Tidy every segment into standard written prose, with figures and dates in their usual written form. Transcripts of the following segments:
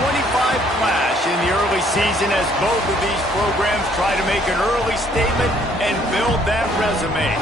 clash in the early season as both of these programs try to make an early statement and build that resume.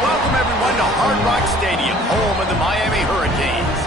Welcome, everyone, to Hard Rock Stadium, home of the Miami Hurricanes.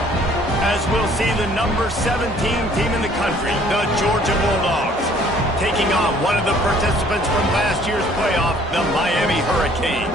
As we'll see the number 17 team in the country, the Georgia Bulldogs, taking on one of the participants from last year's playoff, the Miami Hurricanes.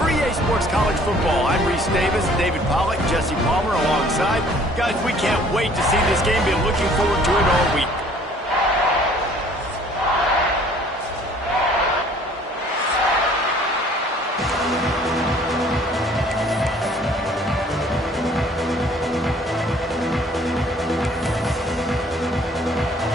For EA Sports College Football, I'm Reese Davis, David Pollack, Jesse Palmer alongside. Guys, we can't wait to see this game. Been looking forward to it all week.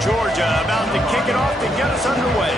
Georgia about to kick it off to get us underway.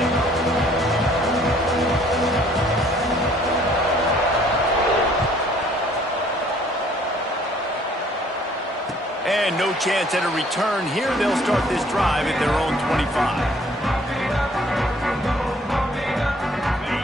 And no chance at a return here. They'll start this drive at their own 25.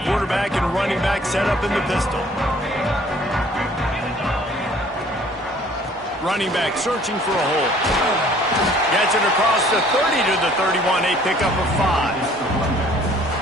Quarterback and running back set up in the pistol. Running back searching for a hole. Gets it across the 30 to the 31, a pickup of 5.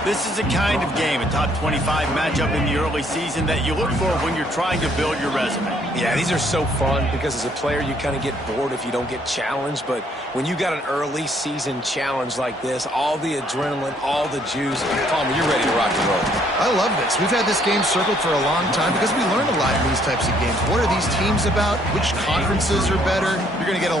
This is a kind of game, a top 25 matchup in the early season that you look for when you're trying to build your resume. Yeah, these are so fun because as a player you kind of get bored if you don't get challenged, but when you got an early season challenge like this, all the adrenaline, all the juice, Palmer, you're ready to rock and roll. I love this. We've had this game circled for a long time because we learn a lot in these types of games. What are these teams about? Which conferences are better? You're going to get a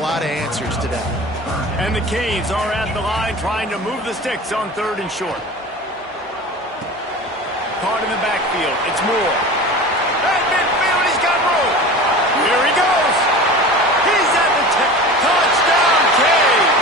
lot of answers today. And the Canes are at the line trying to move the sticks on 3rd and short. Caught in the backfield. It's Moore. At midfield, he's got room. Here he goes. He's at the touchdown, Canes.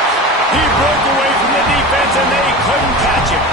He broke away from the defense, and they couldn't catch him.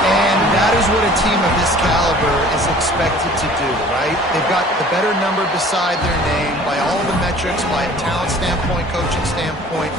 And that is what a team of this caliber is expected to do, right? They've got the better number beside their name by all the metrics, by a talent standpoint, coaching standpoint.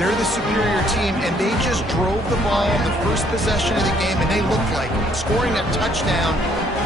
They're the superior team, and they just drove the ball on the first possession of the game, and they looked like scoring a touchdown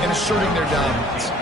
and asserting their dominance.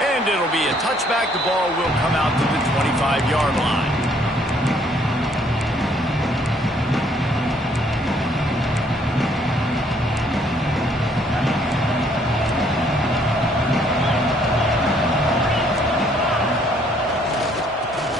And it'll be a touchback. The ball will come out to the 25-yard line.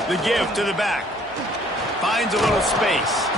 The give to the back. Finds a little space.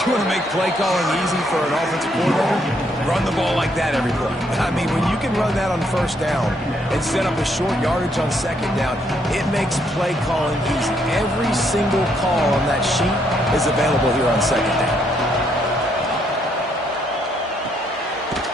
You want to make play calling easy for an offensive coordinator? Run the ball like that every play. I mean, when you can run that on first down and set up a short yardage on second down, it makes play calling easy. Every single call on that sheet is available here on second down.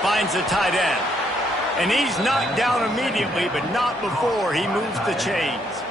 Finds the tight end. And he's knocked down immediately, but not before he moves the chains.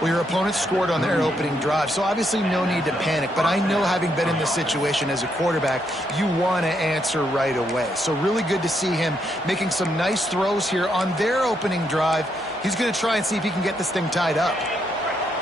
Well, your opponent scored on their opening drive, so obviously no need to panic. But I know, having been in this situation as a quarterback, you want to answer right away. So really good to see him making some nice throws here on their opening drive. He's going to try and see if he can get this thing tied up.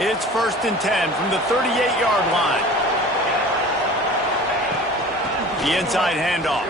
It's 1st and 10 from the 38-yard line. The inside handoff.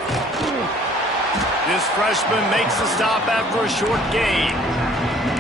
This freshman makes the stop after a short gain.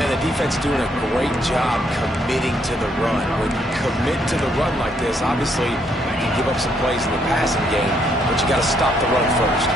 And the defense doing a great job committing to the run. When you commit to the run like this, obviously you can give up some plays in the passing game, but you got to stop the run first.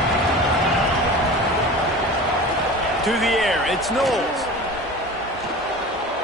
To the air, it's Knowles.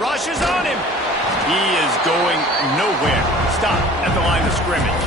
Rushes on him. He is going nowhere. Stop at the line of scrimmage.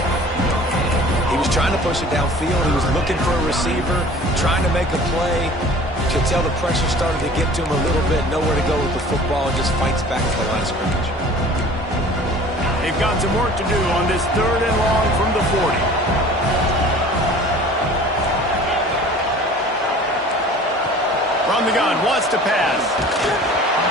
He was trying to push it downfield. He was looking for a receiver, trying to make a play. You could tell the pressure started to get to him a little bit, nowhere to go with the football, and just fights back to the line of scrimmage. They've got some work to do on this 3rd and long from the 40. From the gun, wants to pass.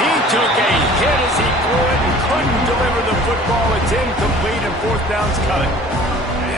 He took a hit as he threw it and couldn't deliver the football. It's incomplete, and 4th down's coming.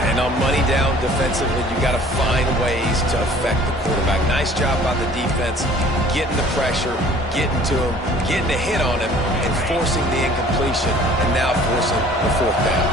And on money down defensively, you got to find ways to affect the quarterback. Nice job by the defense, getting the pressure, getting to him, getting a hit on him, and forcing the incompletion, and now forcing the 4th down.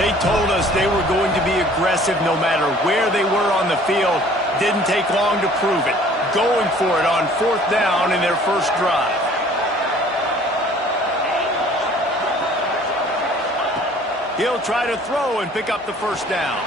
They told us they were going to be aggressive no matter where they were on the field. Didn't take long to prove it. going for it on 4th down in their first drive. He'll try to throw and pick up the first down.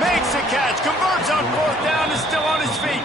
Makes a catch, converts on 4th down, is still on his feet.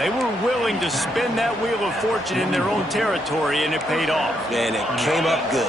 They were willing to spin that wheel of fortune in their own territory, and it paid off. And it came up good.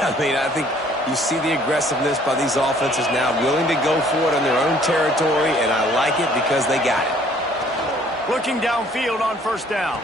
I mean, I think you see the aggressiveness by these offenses now, willing to go for it on their own territory, and I like it because they got it. Looking downfield on 1st down.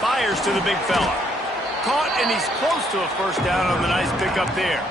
Fires to the big fella. Caught, and he's close to a first down on the nice pickup there.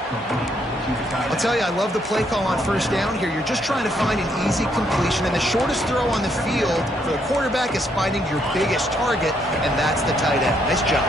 I'll tell you, I love the play call on 1st down here. You're just trying to find an easy completion, and the shortest throw on the field for the quarterback is finding your biggest target, and that's the tight end. Nice job.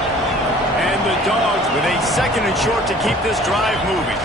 And the Dogs with a 2nd and short to keep this drive moving.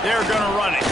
They're going to run it.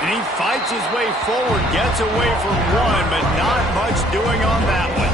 And he fights his way forward, gets away from one, but not much doing on that one.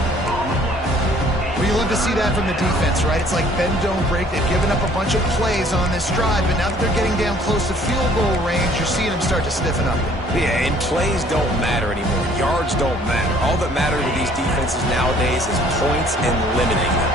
Well, you love to see that from the defense, right? It's like bend, don't break. They've given up a bunch of plays on this drive, but now that they're getting down close to field goal range, you're seeing them start to stiffen up. Yeah, and plays don't matter anymore. Yards don't matter. All that matters with these defenses nowadays is points and limiting them.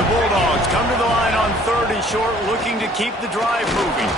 The Bulldogs come to the line on 3rd and short, looking to keep the drive moving.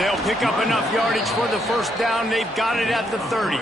They'll pick up enough yardage for the first down. They've got it at the 30.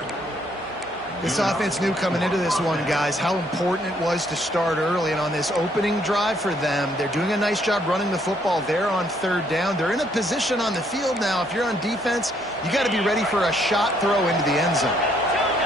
This offense knew coming into this one, guys, how important it was to start early. And on this opening drive for them, they're doing a nice job running the football there on 3rd down. They're in a position on the field now. If you're on defense, you got to be ready for a shot throw into the end zone.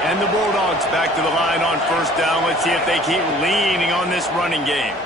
And the Bulldogs back to the line on 1st down. Let's see if they keep leaning on this running game.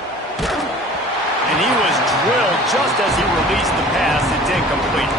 And he was drilled just as he released the pass. It's incomplete.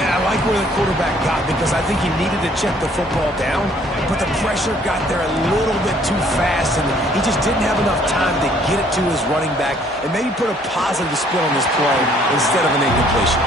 And I like where the quarterback got because I think he needed to check the football down, but the pressure got there a little bit too fast, and he just didn't have enough time to get it to his running back and maybe put a positive spin on this play instead of an incompletion.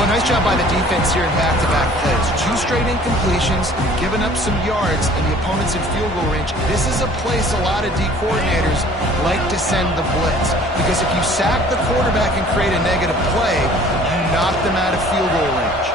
Well, nice job by the defense here in back-to-back plays. 2 straight incompletions, giving up some yards, and the opponent's in field goal range. This is a place a lot of D coordinators like to send the blitz, because if you sack the quarterback and create a negative play, you knock them out of field goal range.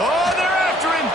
Oh, they're after him!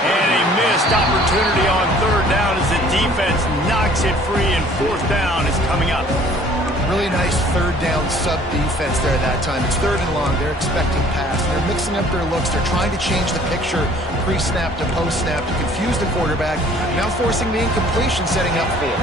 And a missed opportunity on 3rd down as the defense knocks it free, and 4th down is coming up. Really nice 3rd down sub-defense there that time. It's 3rd and long. They're expecting pass. They're mixing up their looks. They're trying to change the picture pre-snap to post-snap to confuse the quarterback, now forcing the incompletion, setting up 4th.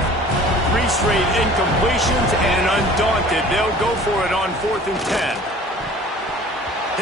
3 straight incompletions, and undaunted, they'll go for it on 4th and 10.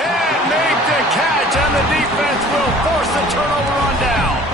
Can't make the catch, and the defense will force the turnover on downs.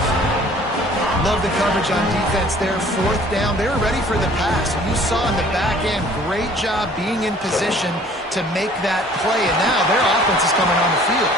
Love the coverage on defense there. 4th down. They were ready for the pass. You saw in the back end, great job being in position to make that play, and now their offense is coming on the field.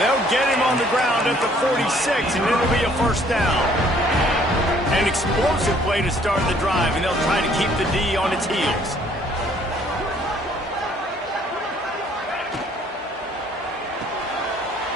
They'll get him on the ground at the 46, and it'll be a first down. An explosive play to start the drive, and they'll try to keep the D on its heels.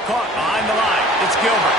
Caught behind the line. It's Gilbert.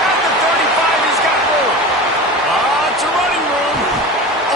At the 35, he's got more. It's a running room.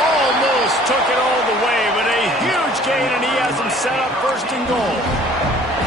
Almost took it all the way, but a huge gain, and he has him set up 1st and goal.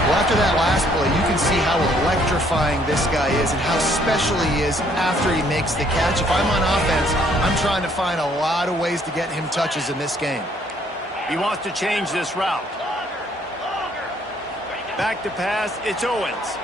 Well, after that last play, you can see how electrifying this guy is and how special he is after he makes the catch. If I'm on offense, I'm trying to find a lot of ways to get him touches in this game. He wants to change this route. Back to pass, it's Owens.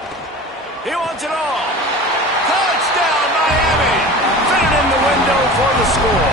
He wants it all. Touchdown, Miami! Fitted in the window for the score.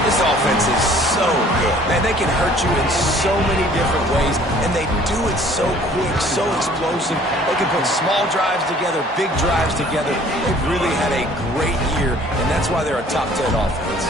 This offense is so good. Man, they can hurt you in so many different ways, and they do it so quick, so explosive. They can put small drives together, big drives together. They've really had a great year, and that's why they're a top 10 offense.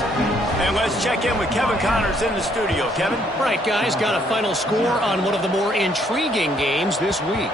And let's check in with Kevin Connors in the studio. Kevin? Right, guys, got a final score on one of the more intriguing games this week.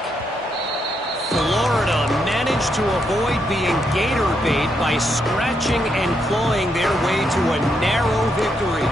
Florida managed to avoid being gator bait by scratching and clawing their way to a narrow victory.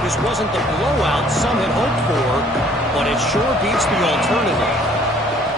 This wasn't the blowout some had hoped for, but it sure beats the alternative.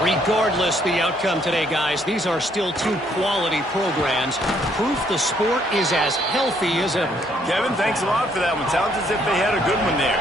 Regardless the outcome today, guys, these are still 2 quality programs. Proof the sport is as healthy as ever. Kevin, thanks a lot for that one. Sounds as if they had a good one there.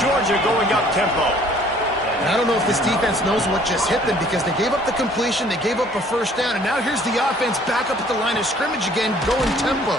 Georgia going up tempo. And I don't know if this defense knows what just hit them because they gave up the completion, they gave up a first down, and now here's the offense back up at the line of scrimmage again, going tempo.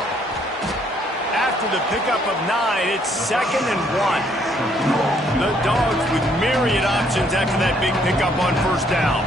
After the pickup of 9, it's 2nd and 1. The Dogs with myriad options after that big pickup on first down.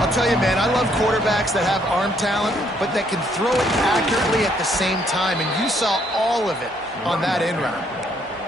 I'll tell you, man, I love quarterbacks that have arm talent, but that can throw it accurately at the same time, and you saw all of it on that end round.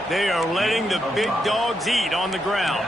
They are letting the big dogs eat on the ground.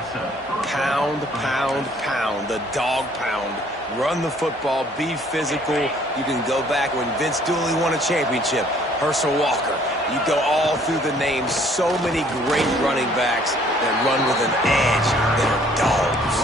Pound, pound, pound, the dog pound. Run the football, be physical. You can go back when Vince Dooley won a championship, Herschel Walker. You go all through the names. So many great running backs that run with an edge that are dogs.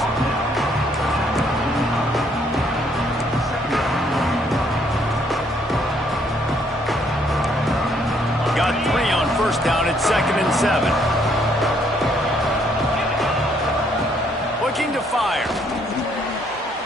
Got 3 on first down at 2nd and 7. Looking to fire.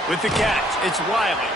With the catch, it's Wiley.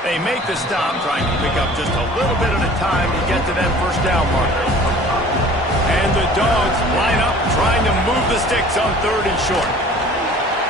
They make the stop, trying to pick up just a little bit at a time to get to that first down marker. And the Dogs line up, trying to move the sticks on 3rd and short.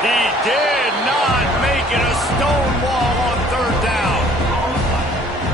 He did not make it a stone wall on 3rd down.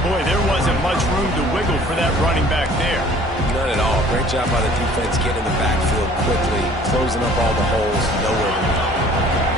Boy, there wasn't much room to wiggle for that running back there. None at all. Great job by the defense getting in the backfield quickly, closing up all the holes, nowhere to go.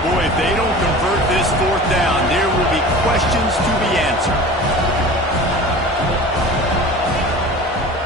Boy, if they don't convert this 4th down, there will be questions to be answered.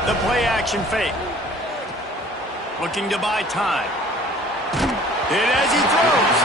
The play-action fake. Looking to buy time. Hit as he throws.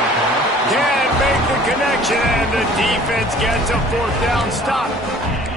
Can't make the connection, and the defense gets a 4th down stop.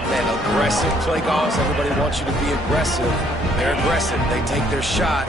Man, aggressive play calls. Everybody wants you to be aggressive. They're aggressive. They take their shot.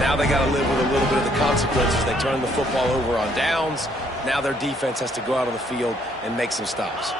Now they got to live with a little bit of the consequences. They turn the football over on downs. Now their defense has to go out on the field and make some stops.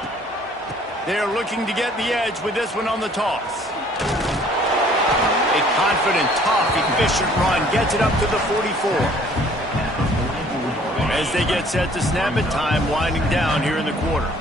They're looking to get the edge with this one on the toss. A confident, tough, efficient run gets it up to the 44. As they get set to snap it, time winding down here in the quarter.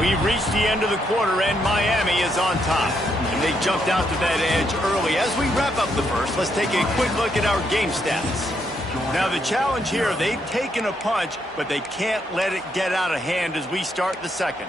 We've reached the end of the quarter, and Miami is on top. And they jumped out to that edge early. As we wrap up the first, let's take a quick look at our game stats. Now, the challenge here, they've taken a punch, but they can't let it get out of hand as we start the second.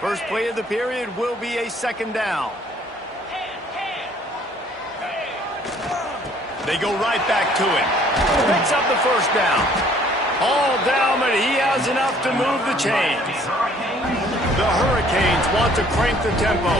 First play of the period will be a 2nd down. They go right back to him. Picks up the first down. All down, but he has enough to move the chains. The Hurricanes want to crank the tempo.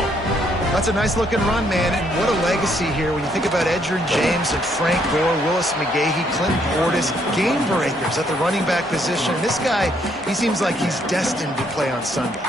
That's a nice-looking run, man, and what a legacy here when you think about Edgerrin James and Frank Gore, Willis McGahee, Clint Portis, game breakers at the running back position. This guy, he seems like he's destined to play on Sunday.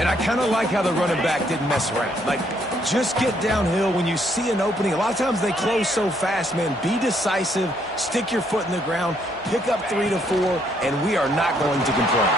And I kind of like how the running back didn't mess around. Like, just get downhill when you see an opening. A lot of times they close so fast, man. Be decisive, stick your foot in the ground, pick up 3 to 4, and we are not going to complain.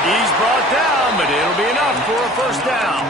He's brought down, but it'll be enough for a first down.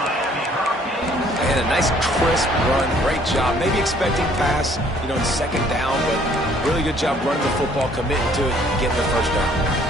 And a nice crisp run. Great job. Maybe expecting pass, in 2nd down, but really good job running the football, committing to it, getting the first down.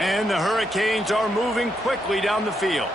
And the Hurricanes are moving quickly down the field.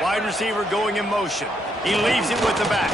Wide receiver going in motion. He leaves it with the back.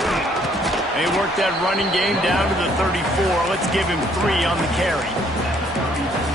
They work that running game down to the 34. Let's give him 3 on the carry.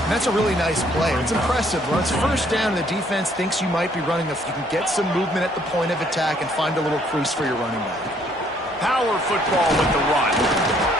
That's a really nice play. It's impressive. When it's first down and the defense thinks you might be running, if you can get some movement at the point of attack and find a little crease for your running back. Power football with the run.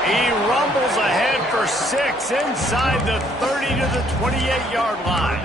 He rumbles ahead for 6 inside the 30 to the 28-yard line.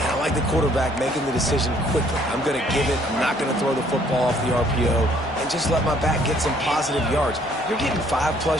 I like the quarterback making the decision quickly. I'm going to give it. I'm not going to throw the football off the RPO and just let my back get some positive yards. You're getting 5+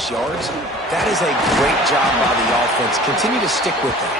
yards. That is a great job by the offense. Continue to stick with it.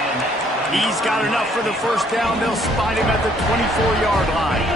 He's got enough for the first down. They'll spot him at the 24-yard line.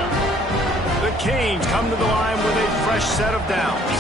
The Canes come to the line with a fresh set of downs.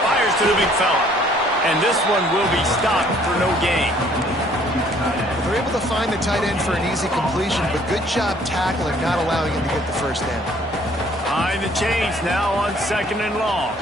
Fires to the big fella. And this one will be stopped for no gain. They're able to find the tight end for an easy completion, but good job tackling, not allowing him to get the first down. Behind the chains now on 2nd and long.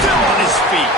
Still on his feet.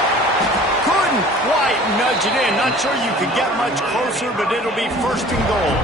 Couldn't quite nudge it in. Not sure you could get much closer, but it'll be first and goal.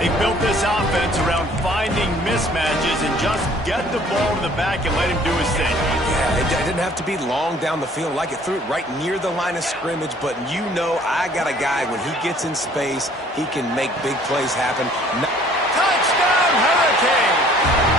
They built this offense around finding mismatches and just get the ball to the back and let him do his thing. Yeah, it didn't have to be long down the field. Like it threw it right near the line of scrimmage, but you know I got a guy, when he gets in space, he can make big plays happen. Touchdown, Hurricane!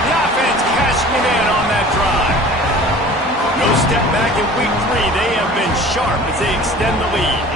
The offense cashing it in on that drive. No step back in week 3. They have been sharp as they extend the lead.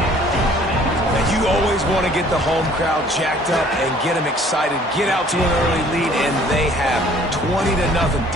Now, you always want to get the home crowd jacked up and get them excited, get out to an early lead, and they have 20-0.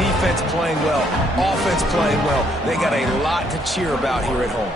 Defense playing well, offense playing well. They got a lot to cheer about here at home.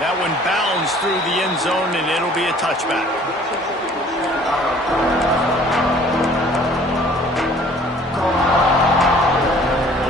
That one bounds through the end zone, and it'll be a touchback.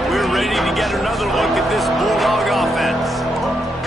We're ready to get another look at this Bulldog offense.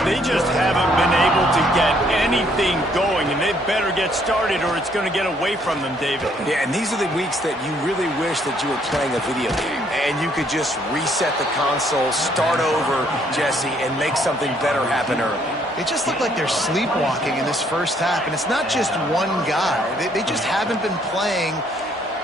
They just haven't been able to get anything going, and they better get started or it's going to get away from them, David. Yeah, and these are the weeks that you really wish that you were playing a video game and you could just reset the console, start over, Jesse, and make something better happen early. It just looked like they're sleepwalking in this first half, and it's not just one guy. They just haven't been playing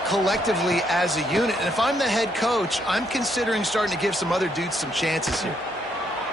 collectively as a unit. And if I'm the head coach, I'm considering starting to give some other dudes some chances here.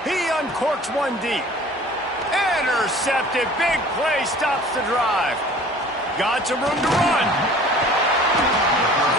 He uncorks one deep. Intercepted. Big play stops the drive. Got some room to run.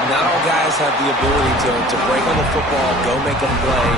Not all guys have the ability to break on the football, go make a play,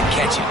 and catch it.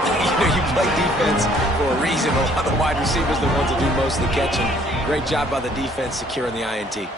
You play defense for a reason. A lot of the wide receivers are the ones that do most of the catching. Great job by the defense securing the INT.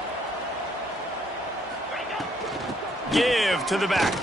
Give to the back.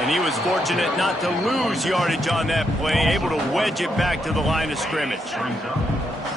And he was fortunate not to lose yardage on that play, able to wedge it back to the line of scrimmage.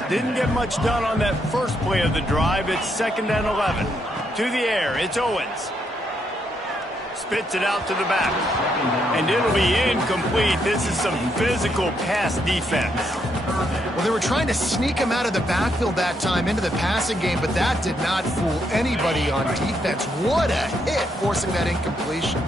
Didn't get much done on that first play of the drive. It's 2nd and 11. To the air, it's Owens. Spits it out to the back. And it'll be incomplete. This is some physical pass defense. Well, they were trying to sneak him out of the backfield that time into the passing game, but that did not fool anybody on defense. What a hit, forcing that incompletion.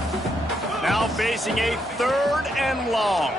Now facing a 3rd and long.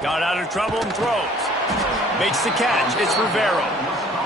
Got out of trouble and throws. Makes the catch. It's Rivero.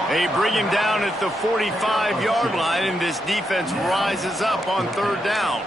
They bring him down at the 45-yard line, and this defense rises up on 3rd down.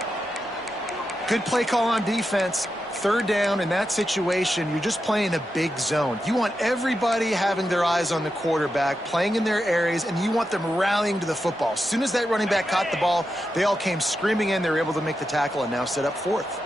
Good play call on defense. 3rd down in that situation, you're just playing a big zone. You want everybody having their eyes on the quarterback, playing in their areas, and you want them rallying to the football. As soon as that running back caught the ball, they all came screaming in. They were able to make the tackle and now set up 4th.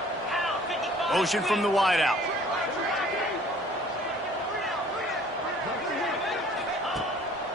Motion from the wideout.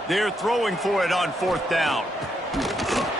They're throwing for it on 4th down.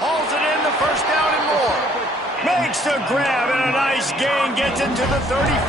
Hauls it in, the 1st down and more. Makes the grab and a nice gain, gets into the 35.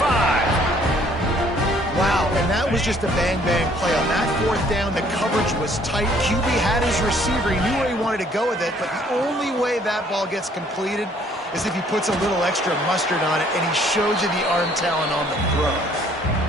Wow, and that was just a bang-bang play. On that 4th down, the coverage was tight. QB had his receiver. He knew where he wanted to go with it, but the only way that ball gets completed is if he puts a little extra mustard on it, and he shows you the arm talent on the throw.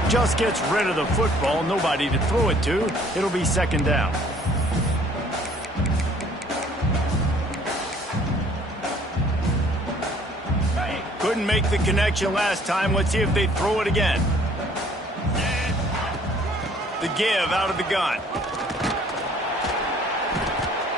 Just gets rid of the football, nobody to throw it to. It'll be 2nd down. Couldn't make the connection last time. Let's see if they throw it again. The give out of the gun.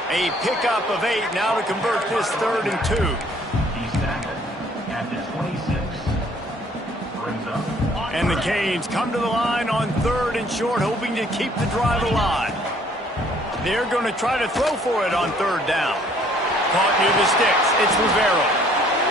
A pickup of 8 now to convert this 3rd and 2. And the Canes come to the line on 3rd and short, hoping to keep the drive alive. They're going to try to throw for it on 3rd down. Caught near the sticks. It's Rivero.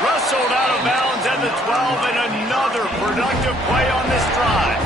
Wrestled out of bounds at the 12, and another productive play on this drive.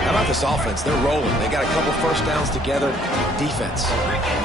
How about this offense? They're rolling. They got a couple 1st downs together. Defense.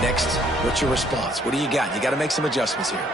Next, what's your response? What do you got? You got to make some adjustments here.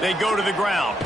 They go to the ground.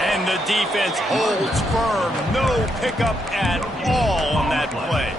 And the defense holds firm. No pickup at all on that play.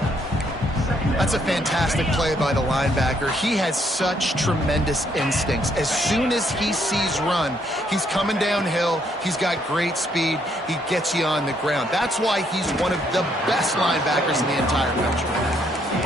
That's a fantastic play by the linebacker. He has such tremendous instincts. As soon as he sees run, he's coming downhill. He's got great speed. He gets you on the ground. That's why he's one of the best linebackers in the entire country.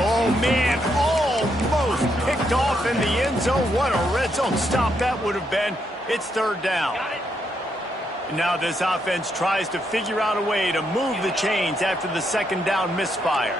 Oh, man, almost picked off in the end zone. What a red zone stop that would have been. It's third down. And now this offense tries to figure out a way to move the chains after the second down misfire.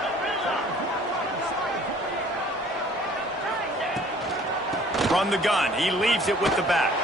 From the gun, he leaves it with the back.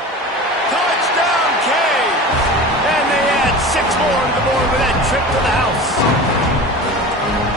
Touchdown, Canes! And they add 6 more to the board with that trip to the house.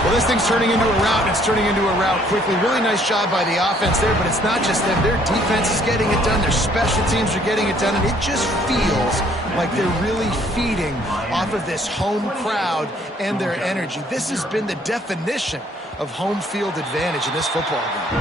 Well, this thing's turning into a rout, and it's turning into a rout quickly. Really nice job by the offense there, but it's not just them. Their defense is getting it done. Their special teams are getting it done, and it just feels like they're really feeding off of this home crowd and their energy. This has been the definition of home field advantage in this football game.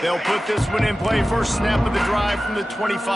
They'll put this one in play. First snap of the drive from the 25.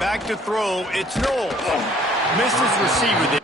Back to throw. It's Knowles. Misses receiver there.